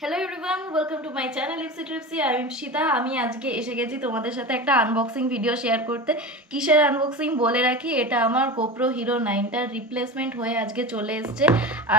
Hello everyone, welcome to my channel Ipsy Tripsy. আমি ঈশিতা। আমি আজকে এসে গেছি তোমাদের সাথে একটা আনবক্সিং ভিডিও শেয়ার করতে। কিসের আনবক্সিং বলে রাখি, এটা আমার গোপ্রো হিরো 9টার রিপ্লেসমেন্ট হয়ে আজকে চলে এসছে।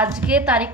আজকে তারিখ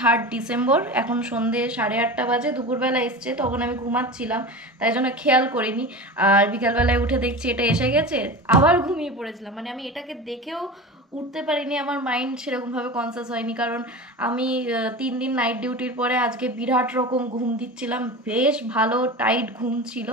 3 ডিসেম্বর। এখন সন্ধে 8:30 বাজে, দুপুরবেলা এসছে, তখন আমি ঘুমাচ্ছিলাম, তাই জন্য খেয়াল করিনি। আর বিকালবেলায় উঠে দেখছি এটা এসে গেছে, আবার ঘুমিয়ে পড়েছিলাম। মানে আমি এটাকে দেখেও উঠতে পারিনি, আমার মাইন্ড সেরকমভাবে কনসিয়াস হয়নি, কারণ আমি 3 দিন নাইট ডিউটির পরে আজকে বিরাট রকম ঘুম দিচ্ছিলাম, বেশ ভালো টাইট ঘুম ছিল।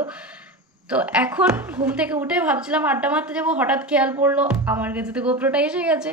তো এখন ঘুম থেকে উঠে ভাবছিলাম আড্ডা মারতে যাবো, হঠাৎ খেয়াল পড়লো আমার কাছে তো গোপ্রোটা এসে গেছে।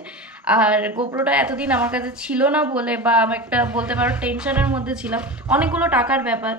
আর গোপ্রোটা এতদিন আমার কাছে ছিল না বলে, বা আমি একটা বলতে পারো টেনশনের মধ্যে ছিলাম, অনেকগুলো টাকার ব্যাপার।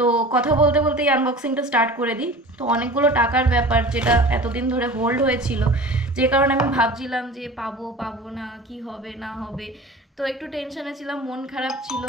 তো কথা বলতে বলতেই আনবক্সিংটা স্টার্ট করে দিই। তো অনেকগুলো টাকার ব্যাপার, যেটা এতদিন ধরে হোল্ড হয়েছিল, যে কারণে আমি ভাবছিলাম যে পাবো পাবো না, কি হবে না হবে। তো একটু টেনশনে ছিলাম, মন খারাপ ছিল।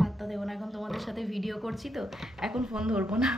হাতটা দেবো না, এখন তোমাদের সাথে ভিডিও করছি তো এখন ফোন ধরবো না।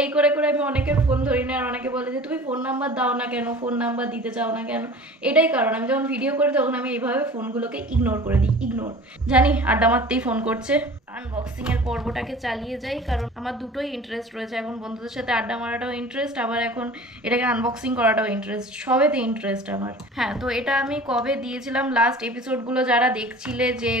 এই করে করে আমি অনেকের ফোন ধরি না, আর অনেকে বলে যে তুমি ফোন নাম্বার দাও না কেন, ফোন নাম্বার দিতে চাও না কেন। এটাই কারণ, আমি যখন ভিডিও করি তখন আমি এইভাবে ফোনগুলোকে ইগনোর করে দিই। ইগনোর, জানি আড্ডা মারতেই ফোন করছে। আনবক্সিং এর পর্বটাকে চালিয়ে যাই, কারণ আমার দুটোই ইন্টারেস্ট রয়েছে। এখন বন্ধুদের সাথে আড্ডা মারাটাও ইন্টারেস্ট, আবার এখন এটাকে আনবক্সিং করাটাও ইন্টারেস্ট, সবেতে ইন্টারেস্ট আমার। হ্যাঁ, তো এটা আমি কবে দিয়েছিলাম, লাস্ট এপিসোডগুলো যারা দেখছিলে, যে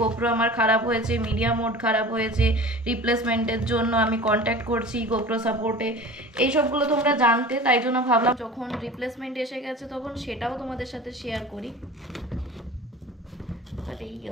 গোপ্রো আমার খারাপ হয়েছে, মিডিয়া মোড খারাপ হয়েছে, রিপ্লেসমেন্টের জন্য আমি কন্ট্যাক্ট করছি গোপ্রো সাপোর্টে, এইসবগুলো তোমরা জানতে, তাই জন্য ভাবলাম যখন রিপ্লেসমেন্ট এসে গেছে তখন সেটাও তোমাদের সাথে শেয়ার করি।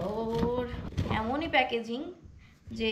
ওর এমনই প্যাকেজিং যে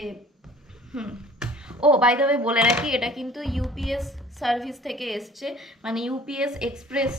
ও বাই দ্য ওয়ে বলে রাখি, এটা কিন্তু ইউপিএস সার্ভিস থেকে এসছে, মানে UPS express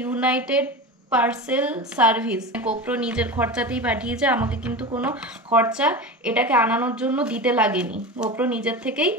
United parcel service. GoPro নিজের খরচাতেই পাঠিয়েছে, আমাকে কিন্তু কোনো খরচা এটাকে আনানোর জন্য দিতে লাগেনি। গোপ্রো নিজের থেকেই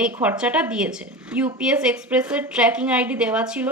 এই খরচাটা দিয়েছে। ইউপিএস এক্সপ্রেসের ট্র্যাকিং আইডি দেওয়া ছিল।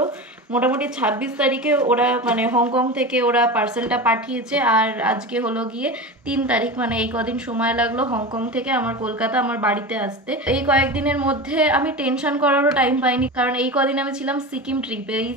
মোটামুটি 26 তারিখে ওরা, মানে হংকং থেকে ওরা পার্সেলটা পাঠিয়েছে, আর আজকে হলো গিয়ে 3 তারিখ, মানে এই কদিন সময় লাগলো হংকং থেকে আমার কলকাতা, আমার বাড়িতে আসতে। এই কয়েকদিনের মধ্যে আমি টেনশন করারও টাইম পাইনি, কারণ এই কদিন আমি ছিলাম সিকিম ট্রিপে। এই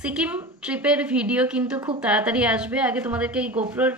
সিকিম ট্রিপের ভিডিও কিন্তু খুব তাড়াতাড়ি আসবে। আগে তোমাদেরকে এই গোপ্রোর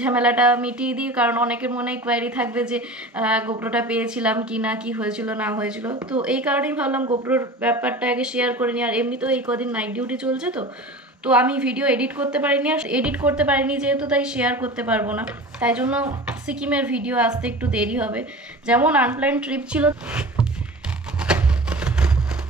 ঝামেলাটা মিটিয়ে দিই, কারণ অনেকের মনে কোয়ারি থাকবে যে গোপ্রোটা পেয়েছিলাম কি না, কি হয়েছিল না হয়েছিল। তো এই কারণেই ভাবলাম গোপ্রোর ব্যাপারটা আগে শেয়ার করে নিই। আর এমনিতেও এই কদিন নাইট ডিউটি চলছে, তো আমি ভিডিও এডিট করতে পারিনি, আর এডিট করতে পারিনি যেহেতু, তাই শেয়ার করতে পারবো না। তাই জন্য সিকিমের ভিডিও আসতে একটু দেরি হবে। যেমন আনপ্ল্যান ট্রিপ ছিল,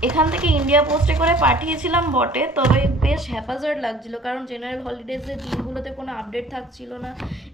এখান থেকে ইন্ডিয়া পোস্টে করে পাঠিয়েছিলাম বটে, তবে বেশ হ্যাপাজার্ড লাগছিল, কারণ জেনারেল হলিডেজের দিনগুলোতে কোনো আপডেট থাকছিল না,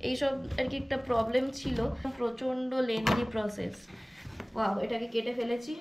এইসব আর কি একটা প্রবলেম ছিল। প্রচণ্ড লেন্দি প্রসেস। ওয়াও, এটাকে কেটে ফেলেছি।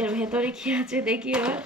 এর ভেতরে কি আছে দেখি এবার।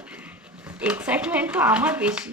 এক্সাইটমেন্ট তো আমার বেশি।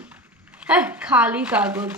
হ্যাঁ, খালি কাগজ,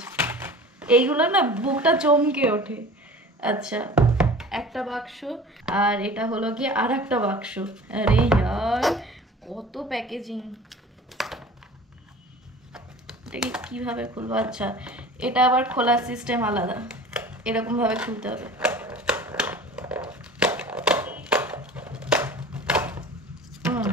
এইগুলো না বুকটা চমকে ওঠে। আচ্ছা, একটা বাক্স, আর এটা হলো গিয়ে আর একটা বাক্স। আরে ইয়ার, কত প্যাকেজিং! এটাকে কিভাবে খুলবো? আচ্ছা, এটা আবার খোলার সিস্টেম আলাদা, এরকম ভাবে খুলতে হবে।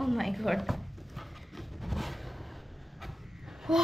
ও মাই গড! ও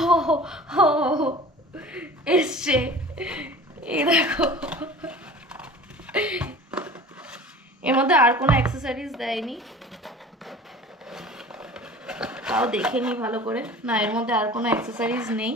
এসছে, এই দেখো। এর মধ্যে আর কোনো অ্যাক্সেসরিজ দেয়নি, তাও দেখে নিই ভালো করে। না, এর মধ্যে আর কোনো অ্যাক্সেসরিজ নেই।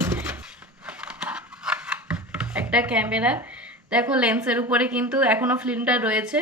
একটা ক্যামেরা, দেখো লেন্সের উপরে কিন্তু এখনো ফিল্মটা রয়েছে,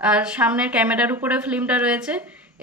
আর সামনের ক্যামেরার উপরে ফিল্মটা রয়েছে,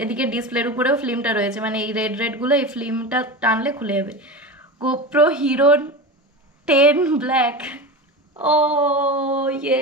এদিকে ডিসপ্লের উপরেও ফিল্মটা রয়েছে, মানে এই রেড রেডগুলো, এই ফিল্মটা টানলে খুলে যাবে। GoPro hero 10 black. ও ইয়ে,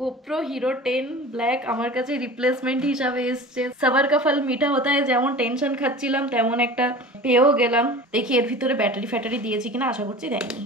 গোপ্রো হিরো 10 ব্ল্যাক আমার কাছে রিপ্লেসমেন্ট হিসাবে এসছে। সবার কা ফল মিঠা হতা হয়, যেমন টেনশন খাচ্ছিলাম তেমন একটা পেয়েও গেলাম। দেখি এর ভিতরে ব্যাটারি ফ্যাটারি দিয়েছি কিনা, আশা করছি দেয়নি।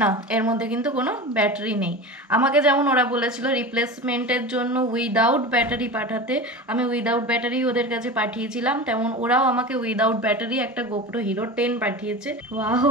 না, এর মধ্যে কিন্তু কোনো ব্যাটারি নেই। আমাকে যেমন ওরা বলেছিল রিপ্লেসমেন্টের জন্য উইদাউট ব্যাটারি পাঠাতে, আমি উইদাউট ব্যাটারি ওদের কাছে পাঠিয়েছিলাম, তেমন ওরাও আমাকে উইদাউট ব্যাটারি একটা গোপ্রো হিরো 10 পাঠিয়েছে। ওয়াও,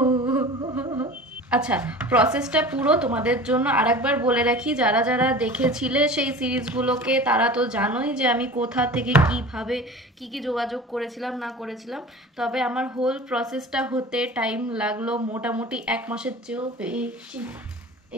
আচ্ছা, প্রসেসটা পুরো তোমাদের জন্য আরেকবার বলে রাখি, যারা যারা দেখেছিলে সেই সিরিজগুলোকে তারা তো জানোই যে আমি কোথা থেকে কিভাবে কি কি যোগাযোগ করেছিলাম না করেছিলাম। তবে আমার হোল প্রসেসটা হতে টাইম লাগলো মোটামুটি 1 মাসের চেয়েও বেশি।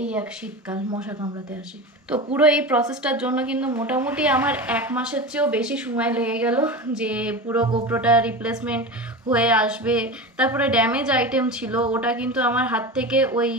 এই এক শীতকাল মশা কামড়াতে আসে, তো পুরো এই প্রসেসটার জন্য কিন্তু মোটামুটি আমার 1 মাসের চেয়েও বেশি সময় লেগে গেল, যে পুরো গোপ্রোটা রিপ্লেসমেন্ট হয়ে আসবে। তারপরে ড্যামেজ আইটেম ছিল, ওটা কিন্তু আমার হাত থেকে ওই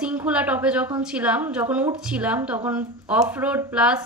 সিংখুলা টপে যখন উঠছিলাম তখন অফ রোড প্লাস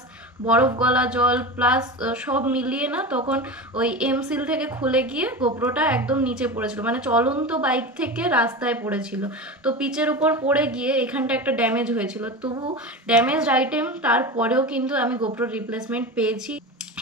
বরফ গলা জল প্লাস সব মিলিয়ে না, তখন ওই এমসিল থেকে খুলে গিয়ে গোপ্রোটা একদম নিচে পড়েছিল, মানে চলন্ত বাইক থেকে রাস্তায় পড়েছিল। তো পিচের উপর পড়ে গিয়ে এখানটা একটা ড্যামেজ হয়েছিল, তবু ড্যামেজ আইটেম তারপরেও কিন্তু আমি গোপ্রোর রিপ্লেসমেন্ট পেয়েছি।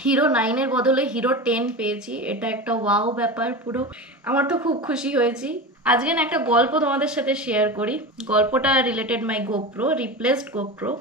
হিরো 9-এর বদলে হিরো 10 পেয়েছি, এটা একটা ওয়াও ব্যাপার পুরো। আমার তো খুব খুশি হয়েছি। আজকে না একটা গল্প তোমাদের সাথে শেয়ার করি, গল্পটা রিলেটেড মাই গোপ্রো, রিপ্লেসড গোপ্রো।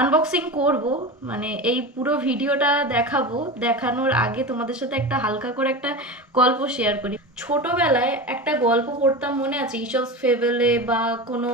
আনবক্সিং করব, মানে এই পুরো ভিডিওটা দেখাবো, দেখানোর আগে তোমাদের সাথে একটা হালকা করে একটা গল্প শেয়ার করি। ছোটবেলায় একটা গল্প পড়তাম, মনে আছে, ঈশপস ফেবলে বা কোনো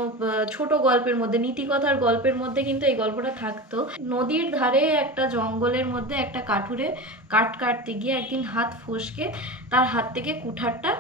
ছোট গল্পের মধ্যে, নীতিকথার গল্পের মধ্যে কিন্তু এই গল্পটা থাকতো। নদীর ধারে একটা জঙ্গলের মধ্যে একটা কাঠুরে কাঠ কাটতে গিয়ে একদিন হাত ফসকে তার হাত থেকে কুঠারটা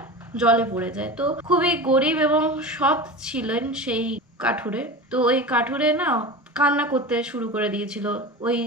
জলে পড়ে যায়। তো খুবই গরিব এবং সৎ ছিলেন সেই কাঠুরে। তো ওই কাঠুরে না কান্না করতে শুরু করে দিয়েছিল ওই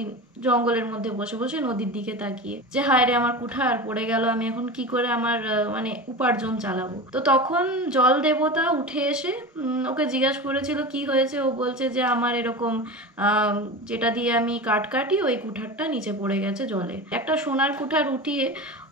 জঙ্গলের মধ্যে বসে বসে নদীর দিকে তাকিয়ে, যে হায় রে আমার কুঠার পড়ে গেল, আমি এখন কি করে আমার মানে উপার্জন চালাবো। তো তখন জল দেবতা উঠে এসে ওকে জিজ্ঞাসা করেছিল কি হয়েছে। ও বলছে যে আমার এরকম যেটা দিয়ে আমি কাঠ কাটি ওই কুঠারটা নিচে পড়ে গেছে জলে। একটা সোনার কুঠার উঠিয়ে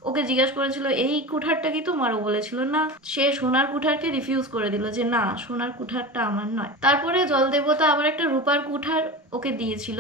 ওকে জিজ্ঞাসা করেছিল এই কুঠারটা কি তোমার? ও বলেছিল না। সে সোনার কুঠারকে রিফিউজ করে দিল যে না, সোনার কুঠারটা আমার নয়। তারপরে জল দেবতা আবার একটা রূপার কুঠার ওকে দিয়েছিল,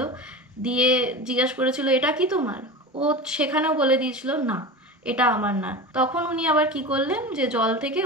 দিয়ে জিজ্ঞাসা করেছিল এটা কি তোমার? ও সেখানেও বলে দিয়েছিল না, এটা আমার না। তখন উনি আবার কি করলেন, যে জল থেকে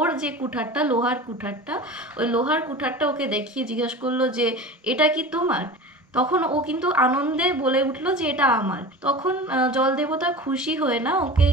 ওর যে কুঠারটা, লোহার কুঠারটা, ওই লোহার কুঠারটা ওকে দেখিয়ে জিজ্ঞাসা করলো যে এটা কি তোমার? তখন ও কিন্তু আনন্দে বলে উঠলো যে এটা আমার। তখন জল দেবতা খুশি হয়ে না ওকে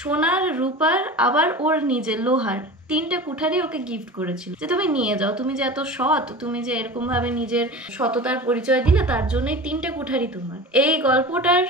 সোনার, রূপার, আবার ওর নিজের লোহার 3টে কুঠারই ওকে গিফট করেছিল, যে তুমি নিয়ে যাও, তুমি যে এত সৎ, তুমি যে এরকম ভাবে নিজের সততার পরিচয় দিলে, তার জন্যই 3টে কুঠারই তোমার। এই গল্পটার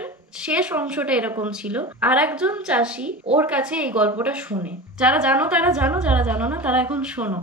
শেষ অংশটা এরকম ছিল। আর একজন চাষি ওর কাছে এই গল্পটা শোনে, যারা জানো তারা জানো, যারা জানো না তারা এখন শোনো।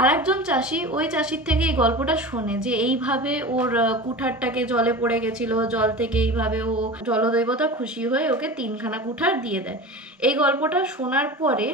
আর একজন চাষি ওই চাষির থেকে এই গল্পটা শোনে যে এইভাবে ওর কুঠারটাকে জলে পড়ে গেছিল, জল থেকে এইভাবে ও জলদেবতা খুশি হয়ে ওকে 3খানা কুঠার দিয়ে দেয়। এই গল্পটা শোনার পরে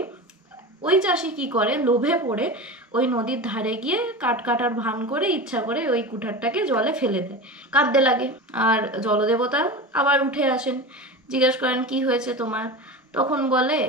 ওই চাষি কি করে, লোভে পড়ে ওই নদীর ধারে গিয়ে কাঠ কাটার ভান করে ইচ্ছা করে ওই কুঠারটাকে জলে ফেলে দেয়, কাঁদতে লাগে। আর জলদেবতা আবার উঠে আসেন, জিজ্ঞেস করেন কি হয়েছে তোমার? তখন বলে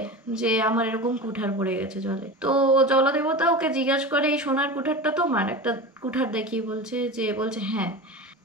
যে আমার এরকম কুঠার পড়ে গেছে জলে। তো জলদেবতা ওকে জিজ্ঞাসা করে এই সোনার কুঠারটা তোমার? একটা কুঠার দেখিয়ে বলছে হ্যাঁ।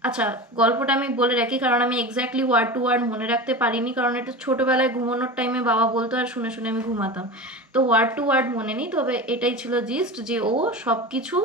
আচ্ছা, গল্পটা আমি বলে রাখি, কারণ আমি এক্স্যাক্টলি ওয়ার্ড টু ওয়ার্ড মনে রাখতে পারিনি, কারণ এটা ছোটবেলায় ঘুমানোর টাইমে বাবা বলতো আর শুনে শুনে আমি ঘুমাতাম, তো ওয়ার্ড টু ওয়ার্ড মনে নেই। তবে এটাই ছিল জিস্ট, যে ও সব কিছু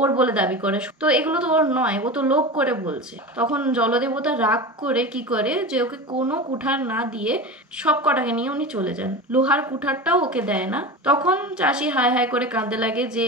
ওর বলে দাবি করে, তো এগুলো তো ওর নয়, ও তো লোভ করে বলছে। তখন জলদেবতা রাগ করে কি করে, যে ওকে কোনো কুঠার না দিয়ে সব কটাকে নিয়ে উনি চলে যান, লোহার কুঠারটাও ওকে দেয় না। তখন চাষি হায় হায় করে কাঁদতে লাগে যে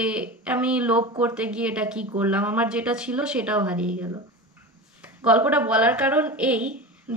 আমি লোভ করতে গিয়ে এটা কি করলাম, আমার যেটা ছিল সেটাও হারিয়ে গেল। গল্পটা বলার কারণ এই,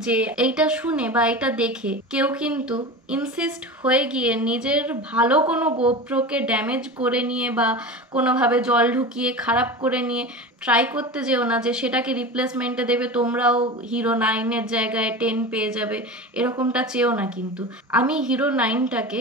যে এইটা শুনে বা এটা দেখে কেউ কিন্তু ইনসিস্ট হয়ে গিয়ে নিজের ভালো কোনো গোপ্রোকে ড্যামেজ করে নিয়ে বা কোনোভাবে জল ঢুকিয়ে খারাপ করে নিয়ে ট্রাই করতে যেও না যে সেটাকে রিপ্লেসমেন্টে দেবে, তোমরাও হিরো 9-এর জায়গায় 10 পেয়ে যাবে, এরকমটা চেও না। কিন্তু আমি হিরো 9টাকে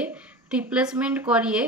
রিপ্লেসমেন্ট করিয়ে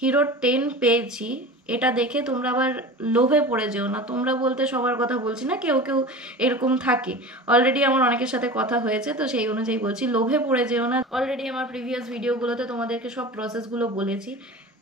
হিরো 10 পেয়েছি, এটা দেখে তোমরা আবার লোভে পড়ে যেও না। তোমরা বলতে সবার কথা বলছি না, কেউ কেউ এরকম থাকে, অলরেডি আমার অনেকের সাথে কথা হয়েছে, তো সেই অনুযায়ী বলছি, লোভে পড়ে যেও না। অলরেডি আমার প্রিভিয়াস ভিডিওগুলোতে তোমাদেরকে সব প্রসেসগুলো বলেছি।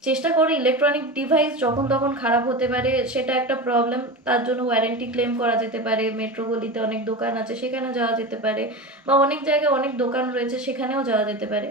চেষ্টা করো, ইলেকট্রনিক ডিভাইস যখন তখন খারাপ হতে পারে, সেটা একটা প্রবলেম, তার জন্য ওয়ারেন্টি ক্লেম করা যেতে পারে। মেট্রো গলিতে অনেক দোকান আছে, সেখানে যাওয়া যেতে পারে, বা অনেক জায়গায় অনেক দোকান রয়েছে, সেখানেও যাওয়া যেতে পারে।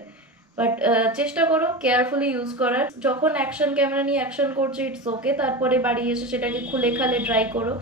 বাট চেষ্টা করো কেয়ারফুলি ইউজ করার। যখন অ্যাকশন ক্যামেরা নিয়ে অ্যাকশন করছো ইটস ওকে, তারপরে বাড়ি এসে সেটাকে খুলে খালে ড্রাই করো,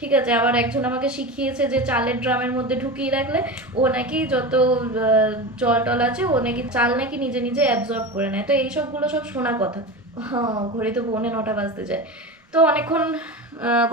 ঠিক আছে। আবার একজন আমাকে শিখিয়েছে যে চালের ড্রামের মধ্যে ঢুকিয়ে রাখলে ও নাকি যত জল টল আছে ও নাকি চাল নাকি নিজে নিজে অ্যাবজর্ব করে নেয়। তো এইসবগুলো সব শোনা কথা, হ্যাঁ, ঘড়ি তো 9:45 বাজতে যায়। তো অনেকক্ষণ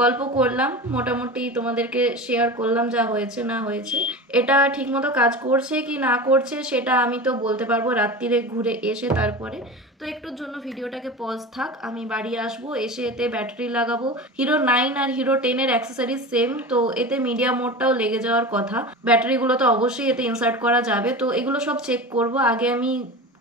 গল্প করলাম, মোটামুটি তোমাদেরকে শেয়ার করলাম যা হয়েছে না হয়েছে। এটা ঠিকমতো কাজ করছে কি না করছে সেটা আমি তো বলতে পারবো রাত্রিরে ঘুরে এসে তারপরে। তো একটুর জন্য ভিডিওটাকে পজ থাক, আমি বাড়ি আসবো, এসে এতে ব্যাটারি লাগাবো। হিরো 9 আর হিরো 10 এর অ্যাক্সেসরিজ সেম, তো এতে মিডিয়া মোডটাও লেগে যাওয়ার কথা। ব্যাটারিগুলো তো অবশ্যই এতে ইনসার্ট করা যাবে, তো এগুলো সব চেক করব। আগে আমি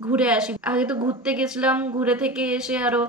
ঘুরে আসি। আগে তো ঘুরতে গেছিলাম, ঘুরে থেকে এসে আরো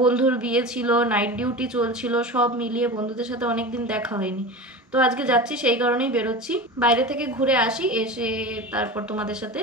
বন্ধুর বিয়ে ছিল, নাইট ডিউটি চলছিল, সব মিলিয়ে বন্ধুদের সাথে অনেকদিন দেখা হয়নি। তো আজকে যাচ্ছি, সেই কারণেই বেরোচ্ছি। বাইরে থেকে ঘুরে আসি, এসে তারপর তোমাদের সাথে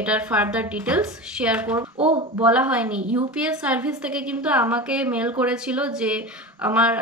এটার ফার্দার ডিটেলস শেয়ার করব। ও বলা হয়নি, ইউপিএস সার্ভিস থেকে কিন্তু আমাকে মেল করেছিল যে আমার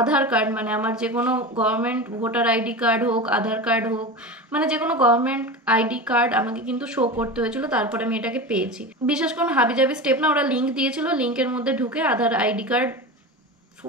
আধার কার্ড, মানে আমার যে কোনো গভর্নমেন্ট ভোটার আইডি কার্ড হোক, আধার কার্ড হোক, মানে যে কোনো গভর্নমেন্ট আইডি কার্ড আমাকে কিন্তু শো করতে হয়েছিল, তারপরে আমি এটাকে পেয়েছি। বিশেষ কোনো হাবিজাবি স্টেপ না, ওরা লিঙ্ক দিয়েছিল, লিঙ্কের মধ্যে ঢুকে আধার আইডি কার্ড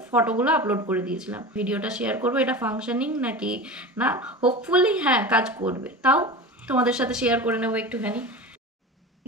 ফটোগুলো আপলোড করে দিয়েছিলাম। ভিডিওটা শেয়ার করবো এটা ফাংশনিং নাকি না, হোপফুলি হ্যাঁ কাজ করবে, তাও তোমাদের সাথে শেয়ার করে নেবো একটুখানি।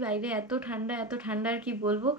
বাইরে এত ঠান্ডা, এত ঠান্ডা আর কি বলবো,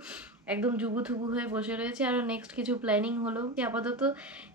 একদম জুবু থুবু হয়ে বসে রয়েছে। আর নেক্সট কিছু প্ল্যানিং হলো, আপাতত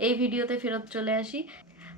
এই ভিডিওতে ফেরত চলে আসি।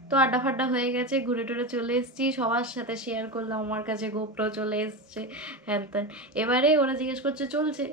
তো আড্ডা ফাড্ডা হয়ে গেছে, ঘুরে টুরে চলে এসেছি, সবার সাথে শেয়ার করলাম আমার কাছে গোপ্রো চলে এসছে, হ্যান ত্যান। এবারে ওরা জিজ্ঞেস করছে চলছে,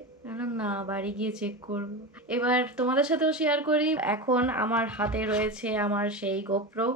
না বাড়ি গিয়ে চেক করব। এবার তোমাদের সাথেও শেয়ার করি। এখন আমার হাতে রয়েছে আমার সেই গোপ্রো,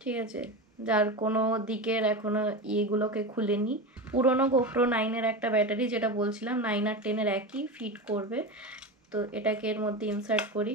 ঠিক আছে, যার কোনো দিকের এখনো ইয়েগুলোকে খুলেনি। পুরোনো গোপ্রো 9 এর একটা ব্যাটারি, যেটা বলছিলাম 9 আর 10 এর একই ফিট করবে। তো এটাকে এর মধ্যে ইনসার্ট করি।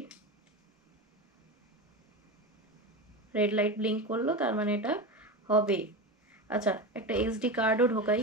রেড লাইট ব্লিঙ্ক করলো, তার মানে এটা হবে। আচ্ছা, একটা এসডি কার্ডও ঢোকাই।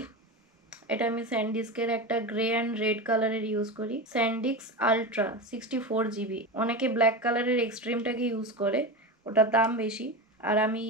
এটা আমি স্যান্ডিস্কের একটা গ্রে অ্যান্ড রেড কালারের ইউজ করি, স্যান্ডিক্স আলট্রা 64 GB। অনেকে ব্ল্যাক কালারের এক্সট্রিমটাকে ইউজ করে, ওটার দাম বেশি। আর আমি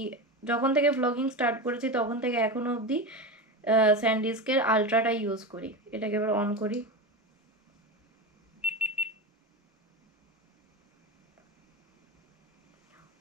যখন থেকে ব্লগিং স্টার্ট করেছি তখন থেকে এখনো অবধি স্যান্ডিস্কের আলট্রাটা ইউজ করি। এটাকে এবার অন করি।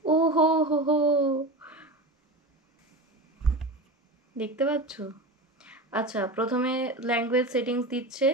ও হো হো হো, দেখতে পাচ্ছ? আচ্ছা, প্রথমে ল্যাঙ্গুয়েজ সেটিংস দিচ্ছে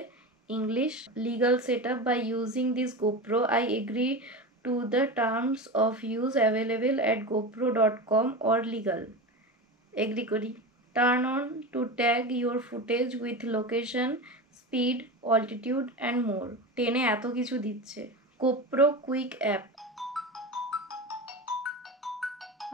English. Legal setup, by using this GoPro I agree to the terms of use available at gopro.com or legal। Agree করি। Turn on to tag your footage with location, speed, altitude and more. টেনে এত কিছু দিচ্ছে। GoPro Quik app,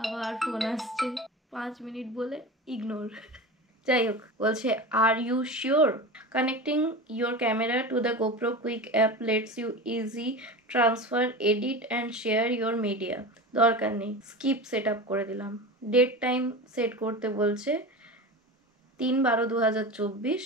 আবার phone আসছে, 5 minute বলে ignore. যাই হোক, বলছে are you sure? Connecting your camera to the GoPro Quik app let's you easy transfer, edit and share your media. দরকার নেই, স্কিপ সেট আপ করে দিলাম। ডেট টাইম সেট করতে বলছে, 3/12/2024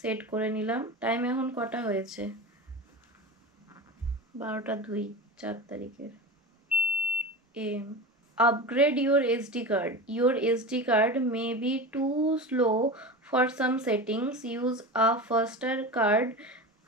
সেট করে নিলাম। টাইম এখন কটা হয়েছে? 12টা 2, 4 তারিখের AM। Upgrade your SD card. Your SD card may be too slow for some settings. Use a faster card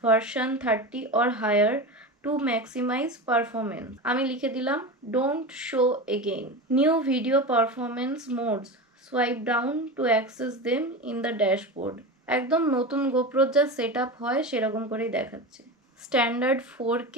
version 30 or higher to maximize performance. আমি লিখে দিলাম don't show again. New video performance modes. Swipe down to access them in the dashboard. একদম নতুন GoPro যা set up হয় সেরকম করেই দেখাচ্ছে। Standard 4K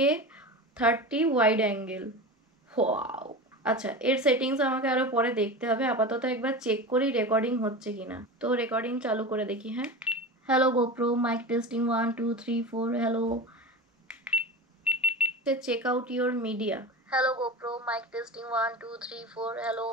30 wide angle. Wow. আচ্ছা, এর সেটিংস আমাকে আরো পরে দেখতে হবে, আপাতত একবার চেক করি রেকর্ডিং হচ্ছে কিনা। তো রেকর্ডিং চালু করে দেখি। হ্যাঁ, hello GoPro, mic testing 1 2 3 4, hello. Check out your media. Hello GoPro, mic testing 1 2 3 4, hello.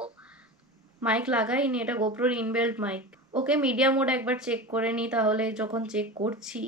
Mic লাগাইনি, এটা গোপ্রোর inbuilt mic. Okay, media mode একবার চেক করে নিই তাহলে। যখন চেক করছি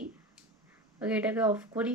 আগে এটাকে অফ করি।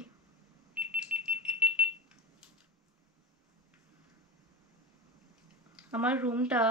আমার রুমটা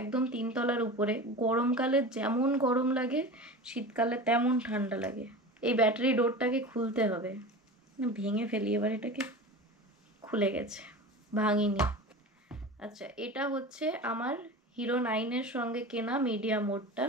একদম 3 তলার উপরে, গরমকালে যেমন গরম লাগে শীতকালে তেমন ঠান্ডা লাগে। এই ব্যাটারি ডোরটাকে খুলতে হবে, ভেঙে ফেলি এবার এটাকে। খুলে গেছে, ভাঙিনি। আচ্ছা, এটা হচ্ছে আমার হিরো 9 এর সঙ্গে কেনা মিডিয়া মোডটা।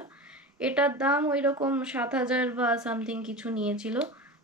এটার দাম ওই রকম 7,000 বা সামথিং কিছু নিয়েছিল,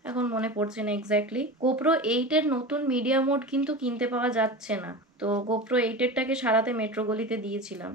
এখন মনে পড়ছে না এক্স্যাক্টলি। গোপ্রো 8 এর নতুন মিডিয়া মোড কিন্তু কিনতে পাওয়া যাচ্ছে না, তো গোপ্রো 8 এরটাকে সারাতে মেট্রো গলিতে দিয়েছিলাম,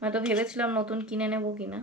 হয়তো ভেবেছিলাম নতুন কিনে নেব কিনা।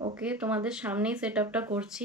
ওকে, তোমাদের সামনেই সেট আপটা করছি।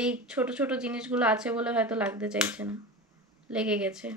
এই ছোট ছোট জিনিসগুলো আছে বলে হয়তো লাগতে চাইছে না, লেগে গেছে।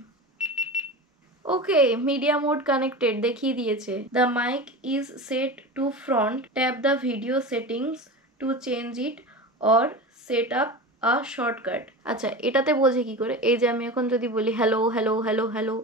ওকে, মিডিয়া মোড কানেক্টেড দেখিয়ে দিয়েছে। The mic is set to front, tap the video settings to change it or set up a shortcut. আচ্ছা, এটাতে বোঝে কি করে? এই যে আমি এখন যদি বলি হ্যালো হ্যালো হ্যালো হ্যালো,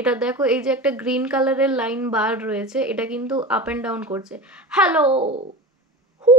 এটা দেখো এই যে একটা গ্রিন কালারের লাইন বার রয়েছে, এটা কিন্তু আপ অ্যান্ড ডাউন করছে। হ্যালো, হু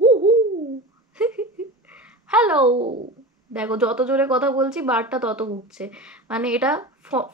হু হু, হ্যালো, দেখো যত জোরে কথা বলছি বারটা তত ঘুরছে, মানে এটা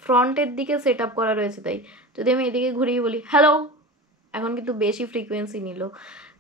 ফ্রন্টের দিকে সেট আপ করা রয়েছে। তাই যদি আমি এদিকে ঘুরিয়ে বলি হ্যালো, এখন কিন্তু বেশি ফ্রিকোয়েন্সি নিল।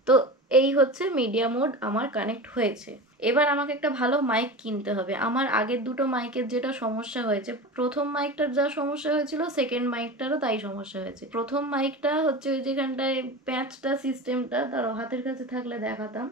তো এই হচ্ছে মিডিয়া মোড আমার কানেক্ট হয়েছে। এবার আমাকে একটা ভালো মাইক কিনতে হবে। আমার আগের দুটো মাইকের যেটা সমস্যা হয়েছে, প্রথম মাইকটার যা সমস্যা হয়েছিল সেকেন্ড মাইকটারও তাই সমস্যা হয়েছে। প্রথম মাইকটা হচ্ছে ওই যেখানটায় প্যাচটা সিস্টেমটা, তার হাতের কাছে থাকলে দেখাতাম,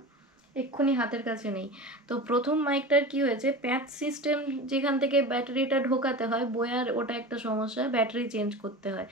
এক্ষুনি হাতের কাছে নেই। তো প্রথম মাইকটার কি হয়েছে, প্যাচ সিস্টেম যেখান থেকে ব্যাটারিটা ঢোকাতে হয় বয়ার, ওটা একটা সমস্যা, ব্যাটারি চেঞ্জ করতে হয়।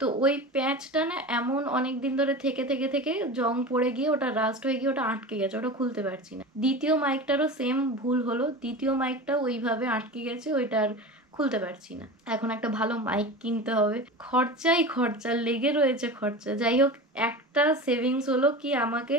তো ওই প্যাচটা না এমন অনেক দিন ধরে থেকে থেকে থেকে জং পড়ে গিয়ে ওটা রাস্ট হয়ে গিয়ে ওটা আটকে গেছে, ওটা খুলতে পারছি না। দ্বিতীয় মাইকটারও সেম ভুল হলো, দ্বিতীয় মাইকটাও ওইভাবে আটকে গেছে, ওইটার খুলতে পারছি না। এখন একটা ভালো মাইক কিনতে হবে, খরচাই খরচা লেগে রয়েছে খরচা। যাই হোক, একটা সেভিংস হলো কি, আমাকে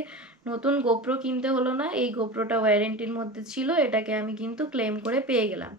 নতুন গোপ্রো কিনতে হলো না, এই গোপ্রোটা ওয়ারেন্টির মধ্যে ছিল, এটাকে আমি কিন্তু ক্লেম করে পেয়ে গেলাম।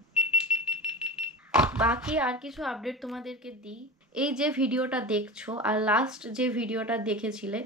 বাকি আর কিছু আপডেট তোমাদেরকে দিই। এই যে ভিডিওটা দেখছো আর লাস্ট যে ভিডিওটা দেখেছিলে,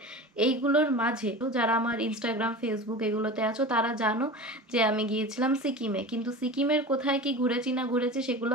এইগুলোর মাঝে যারা আমার ইনস্টাগ্রাম ফেসবুক এগুলোতে আছো তারা জানো যে আমি গিয়েছিলাম সিকিমে, কিন্তু সিকিমের কোথায় কি ঘুরেছি না ঘুরেছি সেগুলো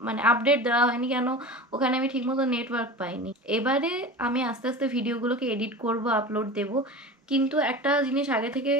মানে আপডেট দেওয়া হয়নি, কেন ওখানে আমি ঠিকমতো নেটওয়ার্ক পাইনি। এবারে আমি আস্তে আস্তে ভিডিওগুলোকে এডিট করব, আপলোড দেব, কিন্তু একটা জিনিস আগে থেকে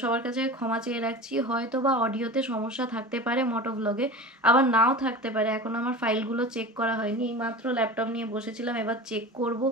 সবার কাছে ক্ষমা চেয়ে রাখছি, হয়তো বা অডিওতে সমস্যা থাকতে পারে মোটো ব্লগে, আবার নাও থাকতে পারে। এখন আমার ফাইলগুলো চেক করা হয়নি, এই মাত্র ল্যাপটপ নিয়ে বসেছিলাম, এবার চেক করব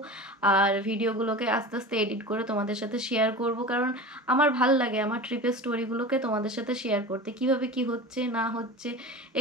আর ভিডিওগুলোকে আস্তে আস্তে এডিট করে তোমাদের সাথে শেয়ার করব, কারণ আমার ভাল লাগে আমার ট্রিপের স্টোরিগুলোকে তোমাদের সাথে শেয়ার করতে, কিভাবে কি হচ্ছে না হচ্ছে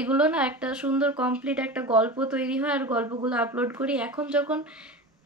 এগুলো না একটা সুন্দর কমপ্লিট একটা গল্প তৈরি হয়, আর গল্পগুলো আপলোড করি। এখন যখন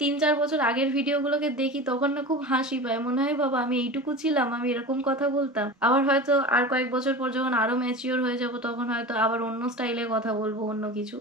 3-4 বছর আগের ভিডিওগুলোকে দেখি তখন না খুব হাসি পায়, মনে হয় বাবা আমি এইটুকু ছিলাম, আমি এরকম কথা বলতাম। আবার হয়তো আর কয়েক বছর পর যখন আরো ম্যাচিওর হয়ে যাব তখন হয়তো আবার অন্য স্টাইলে কথা বলবো, অন্য কিছু।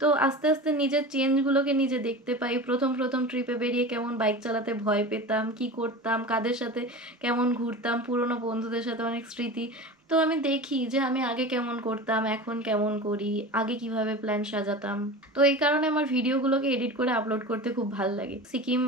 তো আস্তে আস্তে নিজের চেঞ্জগুলোকে নিজে দেখতে পাই। প্রথম প্রথম ট্রিপে বেরিয়ে কেমন বাইক চালাতে ভয় পেতাম, কি করতাম, কাদের সাথে কেমন ঘুরতাম, পুরনো বন্ধুদের সাথে অনেক স্মৃতি। তো আমি দেখি যে আমি আগে কেমন করতাম, এখন কেমন করি, আগে কিভাবে প্ল্যান সাজাতাম। তো এই কারণে আমার ভিডিওগুলোকে এডিট করে আপলোড করতে খুব ভালো লাগে। সিকিম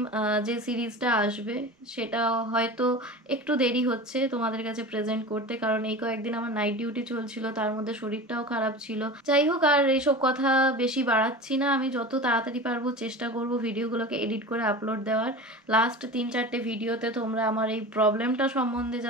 যে সিরিজটা আসবে সেটা হয়তো একটু দেরি হচ্ছে তোমাদের কাছে প্রেজেন্ট করতে, কারণ এই কয়েকদিন আমার নাইট ডিউটি চলছিল, তার মধ্যে শরীরটাও খারাপ ছিল। যাই হোক, আর এইসব কথা বেশি বাড়াচ্ছি না, আমি যত তাড়াতাড়ি পারবো চেষ্টা করব ভিডিওগুলোকে এডিট করে আপলোড দেওয়ার। লাস্ট 3-4টে ভিডিওতে তোমরা আমার এই প্রবলেমটা সম্বন্ধে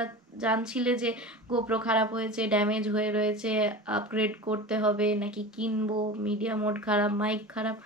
জানছিলে যে গোপ্রো খারাপ হয়েছে, ড্যামেজ হয়ে রয়েছে, আপগ্রেড করতে হবে নাকি কিনবো, মিডিয়া মোড খারাপ, মাইক খারাপ,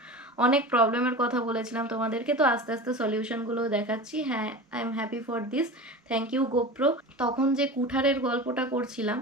অনেক প্রবলেমের কথা বলেছিলাম তোমাদেরকে। তো আস্তে আস্তে সলিউশনগুলো দেখাচ্ছি। হ্যাঁ, I am happy for this, thank you GoPro. তখন যে কুঠারের গল্পটা করছিলাম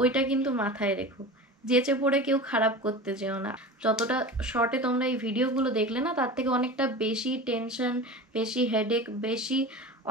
ওইটা কিন্তু মাথায় রেখো, যেচে পড়ে কেউ খারাপ করতে যেও না। যতটা শর্টে তোমরা এই ভিডিওগুলো দেখলে না, তার থেকে অনেকটা বেশি টেনশন, বেশি হেডেক, বেশি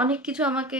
অনেক কিছু আমাকে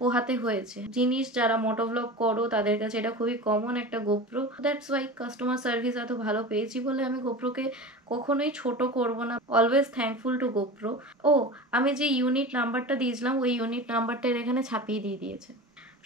পোহাতে হয়েছে। জিনিস যারা মোটোব্লগ করো তাদের কাছে এটা খুবই কমন একটা GoPro, that's why customer service এত ভালো পেয়েছি বলে আমি গোপ্রোকে কখনোই ছোট করব না, অলওয়েজ থ্যাঙ্কফুল টু গোপ্রো। ও, আমি যে ইউনিট নাম্বারটা দিয়েছিলাম ওই ইউনিট নাম্বারটা এখানে ছাপিয়ে দিয়ে দিয়েছে।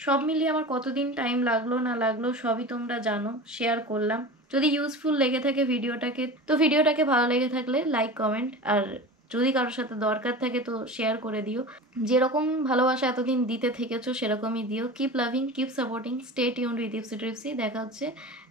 সব মিলিয়ে আমার কতদিন টাইম লাগলো না লাগলো সবই তোমরা জানো, শেয়ার করলাম। যদি ইউজফুল লেগে থাকে ভিডিওটাকে, তো ভিডিওটাকে ভালো লেগে থাকলে লাইক কমেন্ট, আর যদি কারোর সাথে দরকার থাকে তো শেয়ার করে দিও। যেরকম ভালোবাসা এতদিন দিতে থেকেছো সেরকমই দিও। Keep loving, keep supporting, stay tuned with Ipsy Tripsy. দেখা হচ্ছে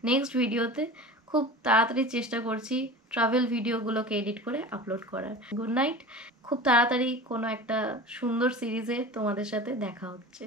নেক্সট ভিডিওতে। খুব তাড়াতাড়ি চেষ্টা করছি ট্রাভেল ভিডিওগুলোকে এডিট করে আপলোড করার। গুড নাইট, খুব তাড়াতাড়ি কোনো একটা সুন্দর সিরিজে তোমাদের সাথে দেখা হচ্ছে।